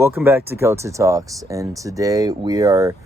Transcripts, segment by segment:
Welcome back to Kelta Talks, and today we are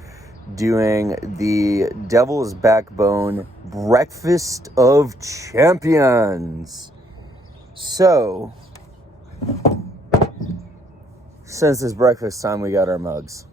doing the Devil's Backbone Breakfast of Champions. So, since it's breakfast time, we got our mugs.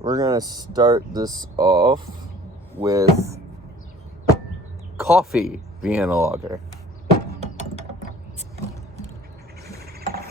We're going to start this off with coffee Vienna Lager.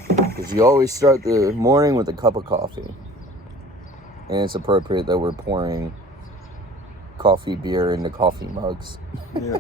Because you always start the morning with a cup of coffee. And it's appropriate that we're pouring coffee beer into coffee mugs. Yeah.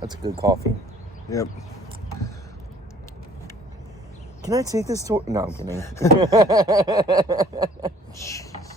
That's a good coffee. Yep. Can I take this to... No, I'm kidding.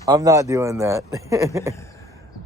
I'm not doing that.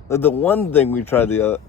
The one thing we tried the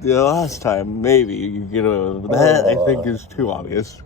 last time, maybe you get away with that. I think is too obvious.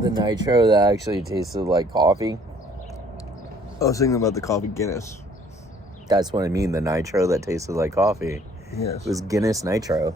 The nitro that actually tasted like coffee. I was thinking about the coffee Guinness. That's what I mean. The nitro that tasted like coffee. Yes. It was Guinness Nitro.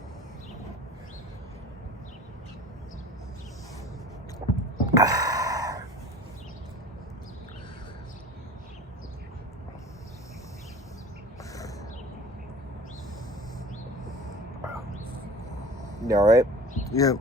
You alright? Yep.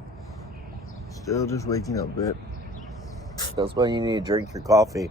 Still just waking up a bit. That's why you need to drink your coffee.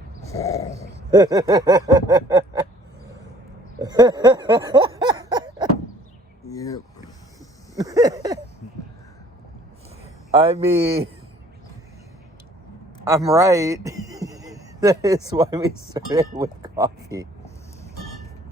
Yep. I mean, I'm right. That is why we started with coffee.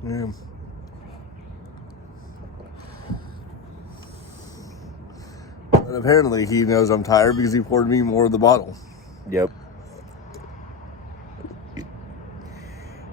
Yeah. And apparently he knows I'm tired because he poured me more of the bottle. Yep.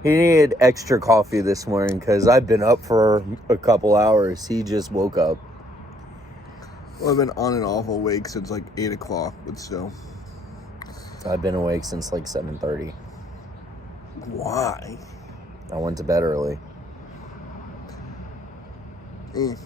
He needed extra coffee this morning because I've been up for a couple hours. He just woke up. Well, I've been on and off awake since like 8 o'clock, but still. I've been awake since like 7:30. Why? I went to bed early. I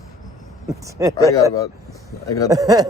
got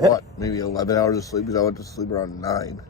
what, maybe 11 hours of sleep because I went to sleep around 9.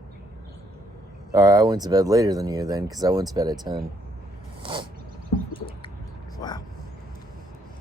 Alright, I went to bed later than you then because I went to bed at 10. Wow.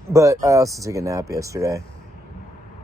But I also took a nap yesterday.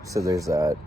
So there's that.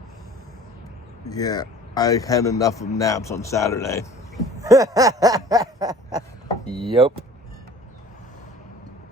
Yeah, I had enough of naps on Saturday. Yep.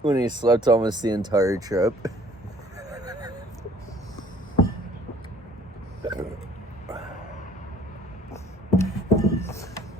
When he slept almost the entire trip.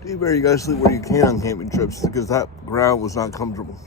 You gotta sleep where you can on camping trips because that ground was not comfortable.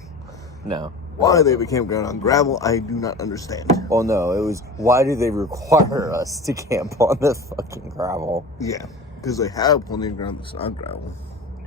No. Why they have a campground on gravel, I do not understand. Well, no, it was, why do they require us to camp on the fucking gravel? Yeah, because they have plenty of ground that's not gravel.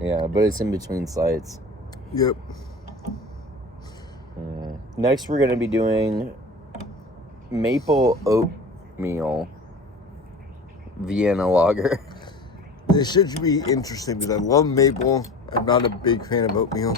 Yeah, but it's in between sites. Yep. Next, we're going to be doing maple oatmeal Vienna Lager. This should be interesting because I love maple. I'm not a big fan of oatmeal.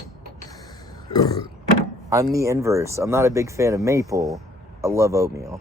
I'm the inverse. I'm not a big fan of maple. I love oatmeal.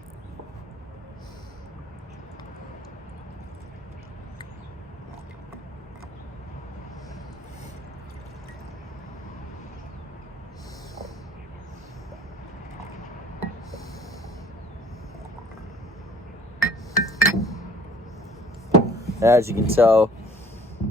As you can tell,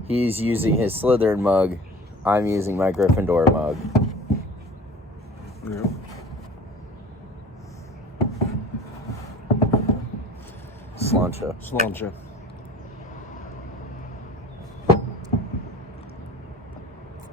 he's using his Slytherin mug. I'm using my Gryffindor mug. Yep. Sláinte.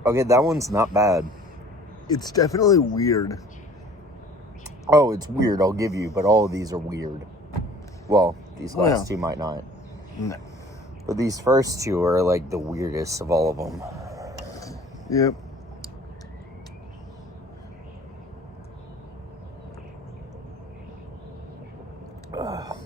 Okay, that one's not bad. It's definitely weird. Oh, it's weird, I'll give you, but all of these are weird. Well, these last two might not. No. But these first two are like the weirdest of all of them. Yep.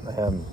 Man.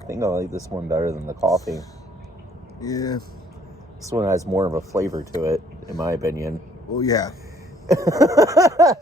I think I like this one better than the coffee. Yeah. This one has more of a flavor to it, in my opinion. Oh, yeah. The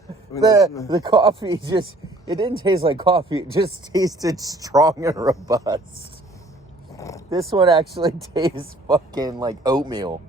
coffee just, it didn't taste like coffee. It just tasted strong and robust. This one actually tastes fucking like oatmeal.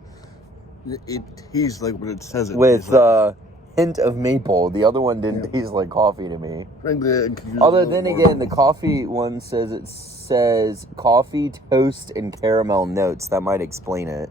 It tastes like what it says it with tastes like. Hint of maple. The other one didn't taste like coffee to me. Frankly, Although then again, the coffee one says coffee, toast, and caramel notes. That might explain it.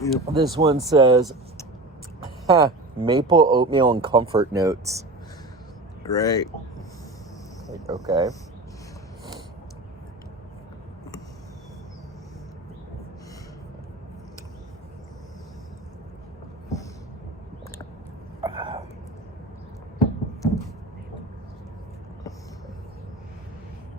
Yep. This one says maple, oatmeal, and comfort notes. Great. Okay.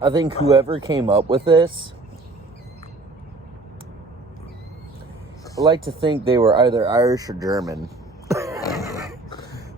I think whoever came up with this, I like to think they were either Irish or German.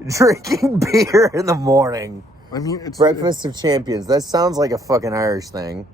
Drinking beer in the morning. I mean, it's Breakfast of Champions. That sounds like a fucking Irish thing.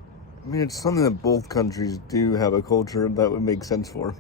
I mean, it's something that both countries do have a culture that would make sense for.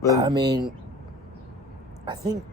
But I mean, I think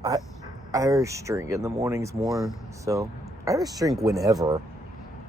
Irish drink in the mornings more. So Irish drink whenever.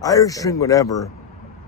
Irish drink whatever,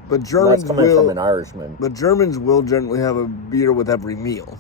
but Germans That's coming will. from an Irishman. But Germans will generally have a beer with every meal.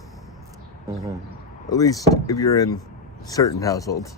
Mm-hmm. At least if you're in certain households.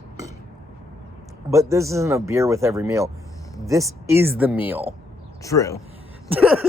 But this isn't a beer with every meal. This is the meal. True.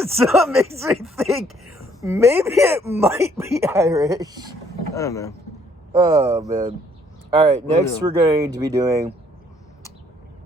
So it makes me think maybe it might be Irish. I don't know. Oh, man. All right, next we're going to be doing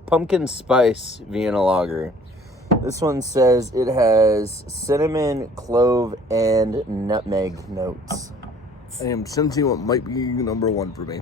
pumpkin spice Vienna lager. This one says it has cinnamon, clove, and nutmeg notes. I am sensing what might be number one for me.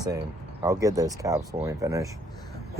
Same. I'll get those caps when we finish.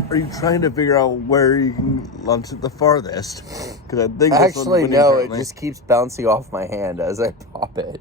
Are you trying to figure out where you can launch it the farthest? Because I think this Actually, one's winning no, currently. it just keeps bouncing off my hand as I pop it.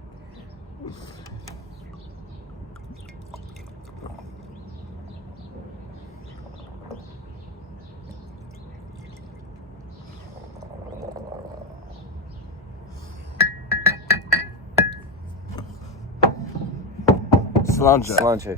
Sláinte.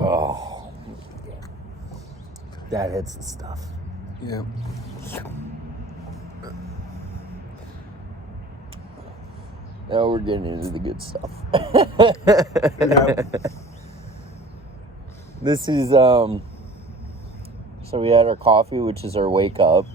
Oh. That hits the stuff. Yeah. Now we're getting into the good stuff. Yeah. This is, so we had our coffee, which is our wake up.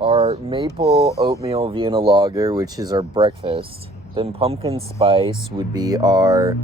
Our maple oatmeal Vienna lager, which is our breakfast. Then pumpkin spice would be our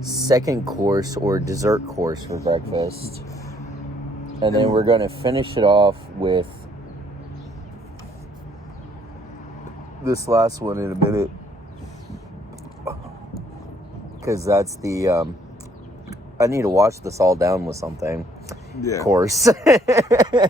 second course or dessert course for breakfast. And then we're going to finish it off with this last one in a minute. Because that's the, I need to wash this all down with something. Yeah. Course. Yeah.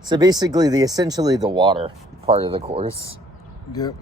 So basically, essentially the water part of the course. Yep.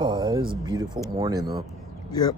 Oh, that is a beautiful morning, though. Yep.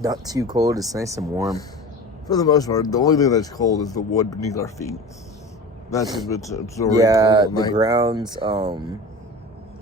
Not too cold. It's nice and warm. For the most part, the only thing that's cold is the wood beneath our feet. That's what's absorbing. Yeah, cold at the night. grounds, the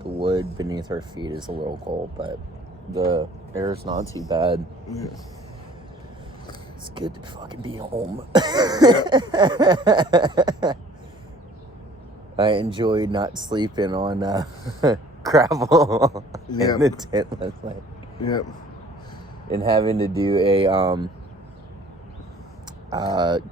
wood beneath our feet is a little cold, but the air's not too bad. Yeah. It's good to fucking be home. I enjoyed not sleeping on gravel Yeah. in the tent last night. Yep. And having to do a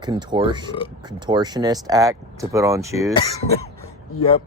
contortionist act to put on shoes Yep.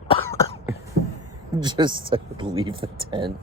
just to leave the tent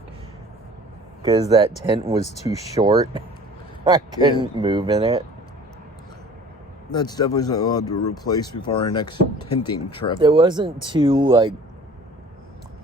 because that tent was too short. I couldn't move in it. That's definitely something we'll have to replace before our next tenting trip. It wasn't too, like,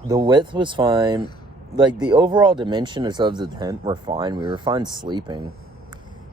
the width was fine. Like, the overall dimensions of the tent were fine. We were fine sleeping.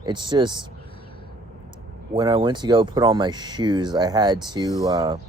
It's just, when I went to go put on my shoes, I had to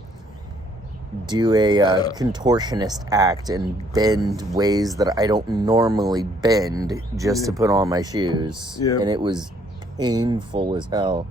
do a contortionist act and bend ways that I don't normally bend just to put on my shoes. Yeah. And it was painful as hell.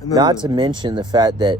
And Not to mention the fact that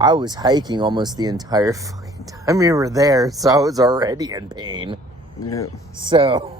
I was hiking almost the entire fucking time we were there, so I was already in pain. Yeah. So,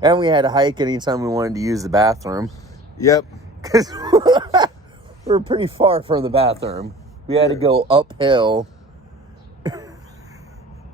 and we had to hike anytime we wanted to use the bathroom. Yep. Because we were pretty far from the bathroom. We had to go uphill.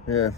Yeah.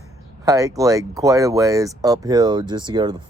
Hike like quite a ways uphill just to go to the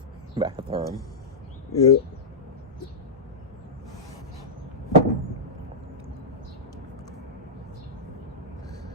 bathroom. Yeah.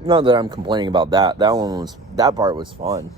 Not that I'm complaining about that. That part was fun.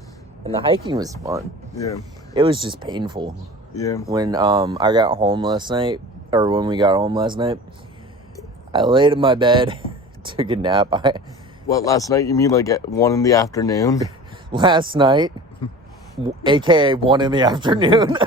And the hiking was fun. Yeah. It was just painful. Yeah. When I got home last night, or when we got home last night, I laid in my bed, took a nap. What, last night? You mean like at 1 in the afternoon? Last night, aka 1 in the afternoon,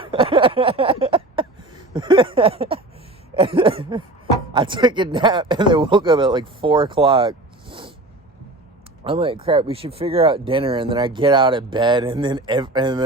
I took a nap and then woke up at like 4 o'clock. I'm like, crap, we should figure out dinner. And then I get out of bed and then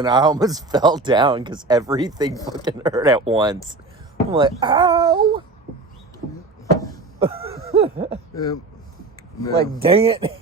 I almost fell down because everything fucking hurt at once. I'm like, ow. Yeah. No. Like, dang it.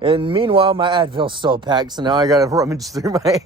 And meanwhile, my Advil's still packed, so now I gotta rummage through my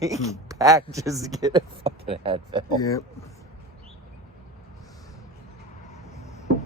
pack just to get a fucking Advil. Yep.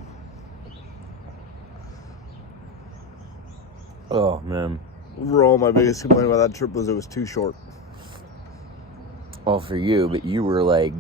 Oh, man. Overall, my biggest complaint about that trip was it was too short. Well, for you, but you were, like,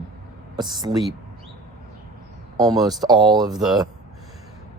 asleep almost all of the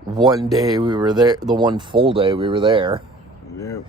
one day we were there, the one full day we were there. Yeah.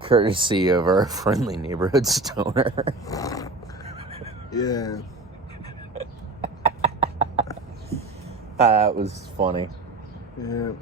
Courtesy of our friendly neighborhood stoner. Yeah. That was funny. Yeah.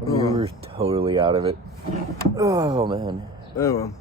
We were totally out of it. Oh, man. Oh, well.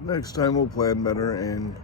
Next time we'll plan better and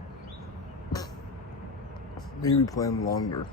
maybe plan longer.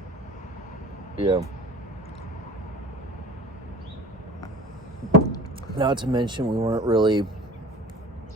Yeah. Not to mention we weren't really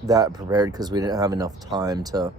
that prepared because we didn't have enough time to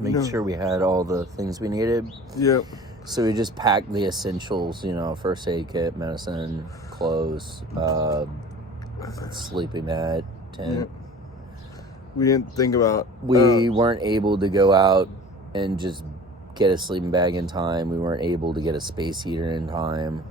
make sure we had all the things we needed. Yep. So we just packed the essentials, first aid kit, medicine, clothes, sleeping mat, tent. Yep. We didn't think about... We weren't able to go out and just get a sleeping bag in time. We weren't able to get a space heater in time.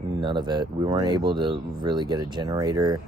None of it. We weren't able to really get a generator.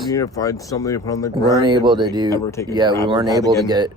We need to find something to put on the ground. We weren't able to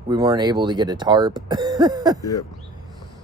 we weren't able to get a tarp. Yep.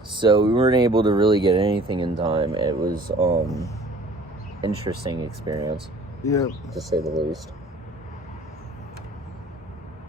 So we weren't able to really get anything in time. It was interesting experience. Yep. To say the least.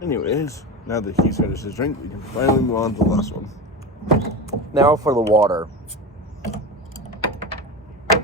Anyways, now that he's finished his drink, we can finally move on to the last one. Now for the water.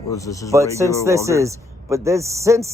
What is this? But since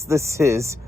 this is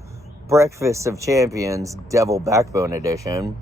Breakfast of Champions Devil Backbone Edition,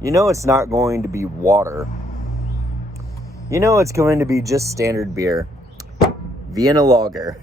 it's not going to be water. It's going to be just standard beer. Vienna Lager.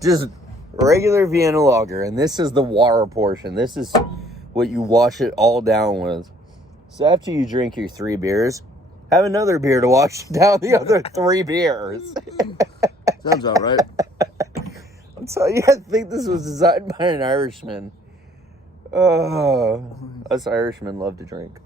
Just regular Vienna Lager. And this is the water portion. This is what you wash it all down with. So after you drink your 3 beers, have another beer to wash down the other 3 beers. Sounds about right. I'm telling you, I think this was designed by an Irishman. Us Irishmen love to drink.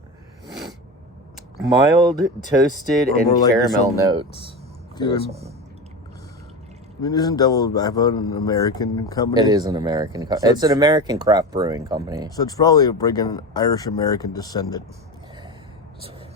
Mild, toasted, and more like caramel some- notes. Good. I mean, isn't Devil's Backbone an American company? It is an American company. So it's an American craft brewing company. So it's probably a friggin' Irish-American descendant.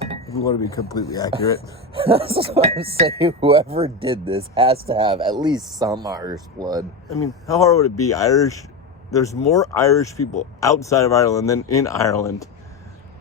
If we want to be completely accurate. That's what I'm saying. Whoever did this has to have at least some Irish blood. I mean, how hard would it be? There's more Irish people outside of Ireland than in Ireland.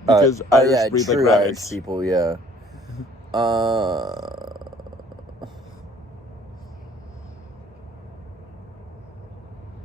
Because Irish breed like true rabbits. Irish people, yeah.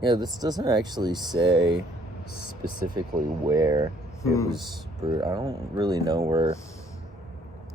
Yeah, this doesn't actually say specifically where it was brewed. I don't really know where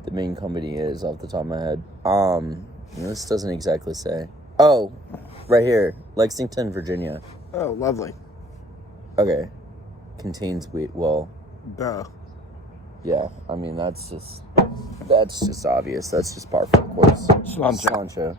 the main company is off the top of my head. This doesn't exactly say. Oh, right here, Lexington, Virginia. Oh, lovely. Okay, contains wheat. Well, Duh. yeah. I mean, that's just obvious. That's just par for the course. Cilantro.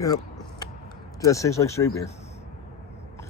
Yep. Just tastes like straight beer.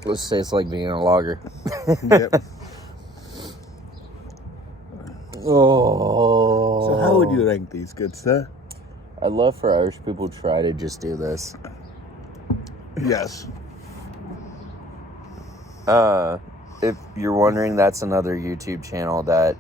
Let's say it's like being a lager. Yep. Oh. So how would you rank these, good sir? I'd love for Irish people to try to just do this. Yes. If you're wondering, that's another YouTube channel that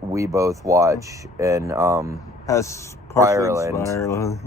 we both watch, and Has Ireland.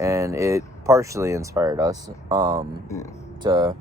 And it partially inspired us to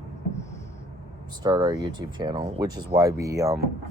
start our YouTube channel, which is why we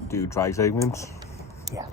do try segments. Yeah.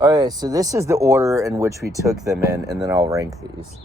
Okay, so this is the order in which we took them in, and then I'll rank these.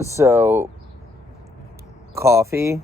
So, coffee,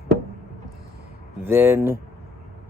then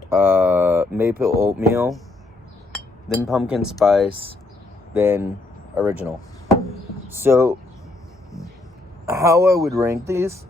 maple oatmeal, then pumpkin spice, then original. So, how I would rank these?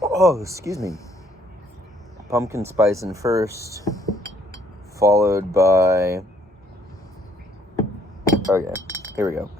Oh, excuse me. Pumpkin spice in first, followed by... Okay, here we go.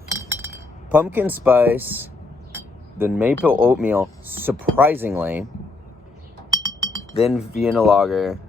Pumpkin spice, then maple oatmeal, surprisingly, then Vienna lager,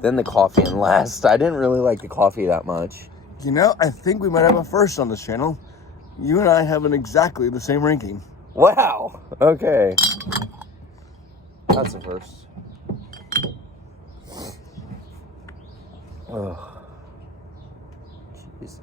then the coffee, and last. I didn't really like the coffee that much. You know, I think we might have a first on this channel. You and I have exactly the same ranking. Wow. Okay. That's a first. Oh. Jeez.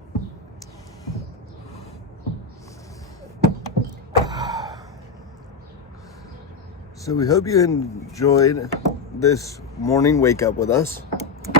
So we hope you enjoyed this morning wake up with us.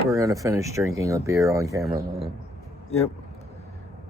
We're gonna finish drinking a beer on camera though. Yep.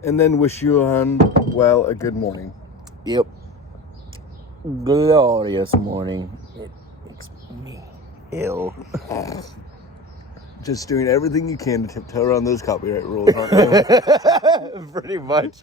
And then wish you a good morning. Yep. Glorious morning. It makes me ill. Just doing everything you can to tiptoe around those copyright rules, aren't you? Pretty much.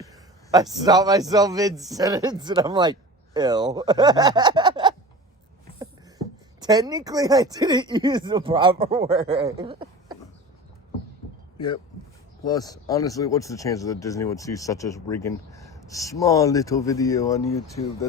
I stopped myself mid-sentence and I'm like, ill. Technically, I didn't use the proper word. Yep. Plus, honestly, what's the chances that Disney would see such a freaking small little video on YouTube? That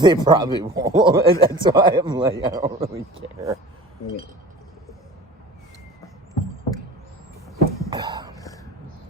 They probably won't. And that's why I'm like, I don't really care.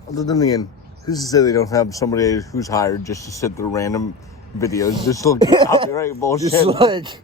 Other than the end, who's to say they don't have somebody who's hired just to sit through random videos, just look at copyright bullshit? Just like,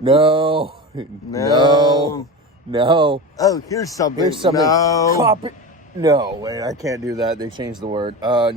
no. Oh, here's something. No. No, wait, I can't do that. They changed the word. No.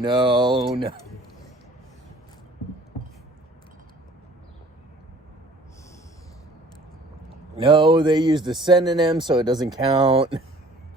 No, they used a synonym, so it doesn't count.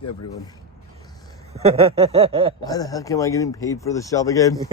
Everyone. Why the heck am I getting paid for this job again?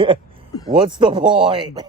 What's the point?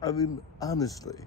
I mean, honestly.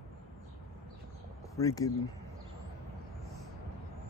Freaking...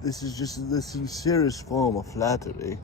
This is just the sincerest form of flattery.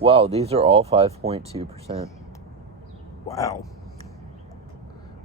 Wow, these are all 5.2%. Wow.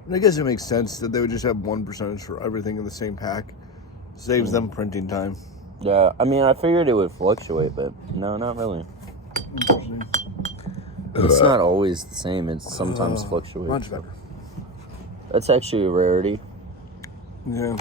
And I guess it makes sense that they would just have 1% for everything in the same pack. Saves them printing time. Yeah, I mean, I figured it would fluctuate, but no, not really. Interesting. It's not always the same. It sometimes fluctuates. Much better. That's actually a rarity. Yeah.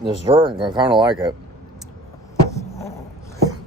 This drink, I kind of like it.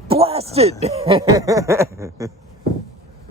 Blast it!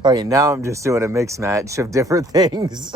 Okay, now I'm just doing a mix match of different things.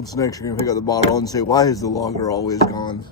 What's next? You're gonna pick up the bottle and say, "Why is the lager always gone?"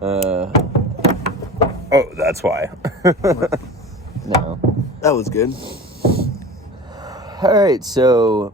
Oh, that's why. No. That was good. All right, so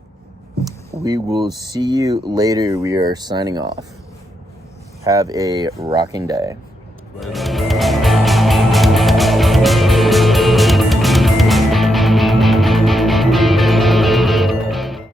we will see you later. We are signing off. Have a rocking day. Right.